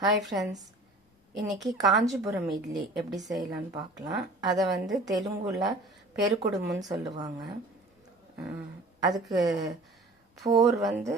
Hi friends, இன்றைக்கி காஞ்சிபுரம் இட்லி எப்படி செய்யலான்னு பார்க்கலாம். அதை தெலுங்குல பெருக்குடுமுன்னு சொல்லுவாங்க. அதுக்கு 4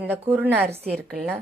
இந்த குருண அரிசி இருக்குல்ல,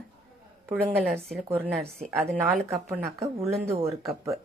புழுங்கல் அரிசியில் குருண அரிசி, அது 4 கப்புனாக்கா உளுந்து 1 கப்பு.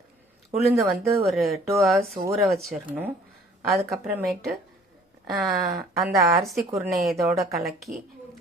உளுந்து ஒரு 2 hours ஊற வச்சிடணும். அதுக்கப்புறமேட்டு அந்த அரிசி குருணை இதோட கலக்கி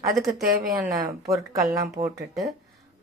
அதுக்கு தேவையான பொருட்கள்லாம் போட்டுட்டு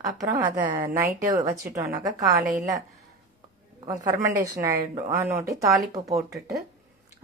அப்புறம் அதை நைட்டே வச்சுட்டோன்னாக்கா காலையில் ஃபர்மெண்டேஷன் ஆகிடும். ஆனோட்டி தாளிப்பு போட்டுட்டு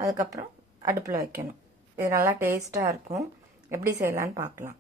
அதுக்கப்புறம் அடுப்பில் வைக்கணும். இது நல்லா டேஸ்ட்டாக இருக்கும். எப்படி செய்யலான்னு பார்க்கலாம்.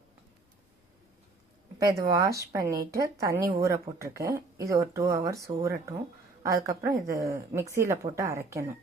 இப்போ இது வாஷ் பண்ணிவிட்டு தண்ணி ஊற போட்டிருக்கேன். இது ஒரு 2 hours ஊறட்டும். அதுக்கப்புறம் இது மிக்சியில் போட்டு அரைக்கணும்.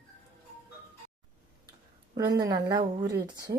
உளுந்து நல்லா ஊறிடுச்சு.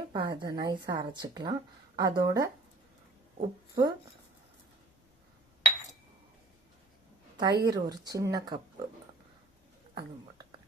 இப்போ அதை நைஸாக அரைச்சிக்கலாம். அதோட உப்பு, தயிர் ஒரு சின்ன கப்பு, அது போட்டுக்க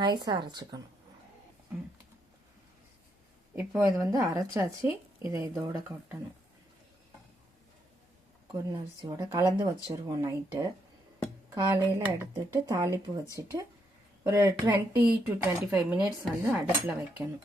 நைஸாக அரைச்சிக்கணும். இப்போ இது அரைச்சாச்சு. இதை இதோட கொட்டணும். குருணரிசியோட கலந்து வச்சுருவோம். நைட்டு காலையில் எடுத்துட்டு தாளிப்பு வச்சுட்டு ஒரு 20 to 25 minutes அடுப்பில் வைக்கணும்.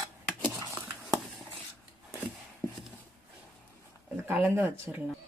இது கலந்து வச்சிடலாம்.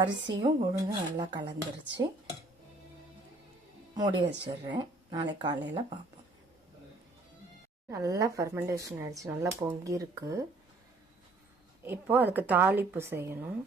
அரிசியும் உளுந்தும் நல்லா கலந்துருச்சு. மூடி வச்சிடுறேன். நாளைக்கு காலையில் பார்ப்போம். நல்லா ஃபர்மெண்டேஷன் ஆகிடுச்சு. நல்லா பொங்கி இருக்கு. இப்போது அதுக்கு தாளிப்பு செய்யணும்.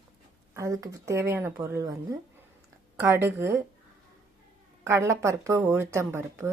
அதுக்கு தேவையான பொருள் கடுகு, கடலைப்பருப்பு, உளுத்தம்பருப்பு,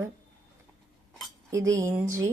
இது இஞ்சி,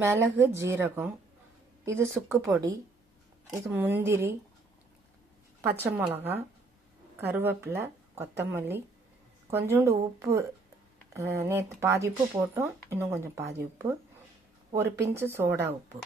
மிளகு, ஜீரகம், இது சுக்கு பொடி, இது முந்திரி, பச்சை மிளகா, கருவேப்பிலை, கொத்தமல்லி, கொஞ்சோண்டு உப்பு. நேற்று பாதி உப்பு போட்டோம், இன்னும் கொஞ்சம் பாதி உப்பு, ஒரு பிஞ்சு சோடா உப்பு.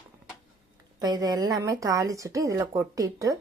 இப்போ இது எல்லாமே தாளிச்சுட்டு இதில் கொட்டிட்டு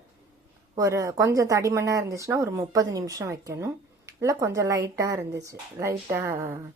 கொஞ்சம் தடிமனாக இருந்துச்சுன்னா ஒரு 30 நிமிஷம் வைக்கணும். இல்லை கொஞ்சம் லைட்டாக இருந்துச்சு, லைட்டாக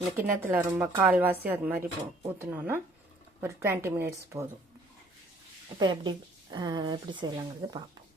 இந்த கிண்ணத்தில் ரொம்ப கால்வாசி அது மாதிரி ஊற்றினோன்னா ஒரு 20 minutes போதும். இப்போ எப்படி செய்யலாங்கிறது பார்ப்போம்.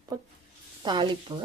இப்போ தாளிப்பு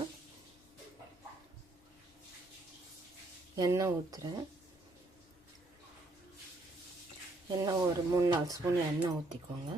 எண்ணெய் ஊற்றுறேன். எண்ணெய் ஒரு 3-4 ஸ்பூன் எண்ணெய் ஊற்றிக்கோங்க.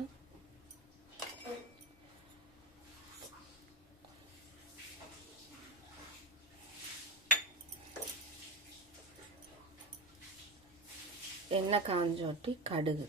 எண்ணெய் காஞ்சோட்டி கடுகு,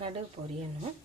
கடுகு பொரியணும்.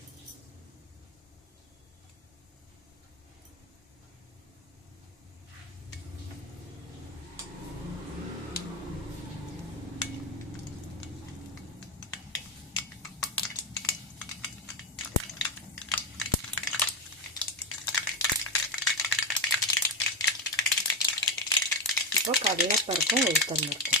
இப்போ கடலைப்பருப்பும் உளுத்தம்பருப்பும்,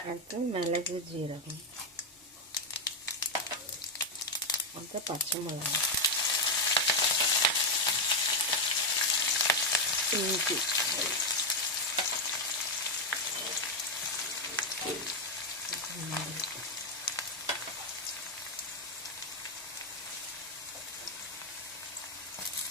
அடுத்து மிளகு, ஜீரகம், அடுத்து பச்சை மிளகா, இஞ்சி,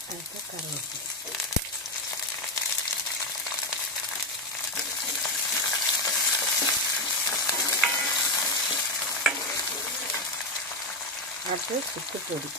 அடுத்து கருவேப்பிலை. அடுத்து சுக்கு பொடி.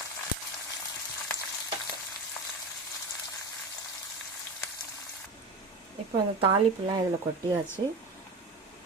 இப்போ அந்த தாளிப்புலாம் இதில் கொட்டியாச்சு.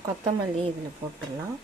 கொத்தமல்லி இதில் போட்டுடலாம்.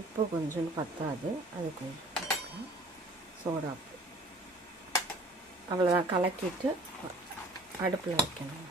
உப்பு கொஞ்சம் பத்தாது, அது கொஞ்சம் போட்டுக்கலாம். சோடா உப்பு. அவ்வளோதான். கலக்கிட்டு அடுப்பில் வைக்கணும்.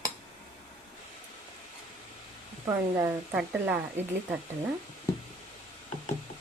இப்போ இந்த தட்டில், இட்லி தட்டில்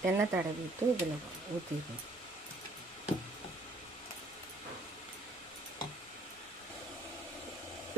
எண்ணெய் தடவிட்டு இதில் ஊற்றிக்கணும்.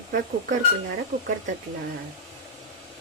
இப்போ இப்போ குக்கருக்குள்ளார குக்கர் தட்டில்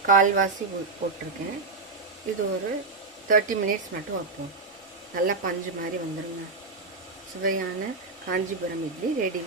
கால்வாசி போட்டிருக்கேன். இது ஒரு 30 மினிட்ஸ் மட்டும் வைப்போம். நல்லா பஞ்சு மாதிரி வந்துடுங்க. சுவையான காஞ்சிபுரம் இட்லி ரெடி.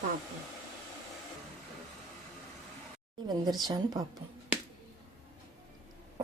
பார்ப்போம் வெந்துருச்சான்னு பார்ப்போம்.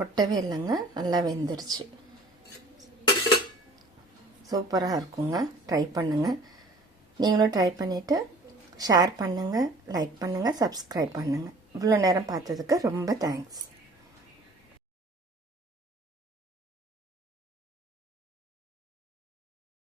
ஒட்டவே இல்லைங்க, நல்லா வெந்துருச்சு. சூப்பராக இருக்குங்க. ட்ரை பண்ணுங்கள். நீங்களும் ட்ரை பண்ணிவிட்டு ஷேர் பண்ணுங்கள், லைக் பண்ணுங்கள், சப்ஸ்கிரைப் பண்ணுங்கள். இவ்வளோ நேரம் பார்த்ததுக்கு ரொம்ப தேங்க்ஸ்.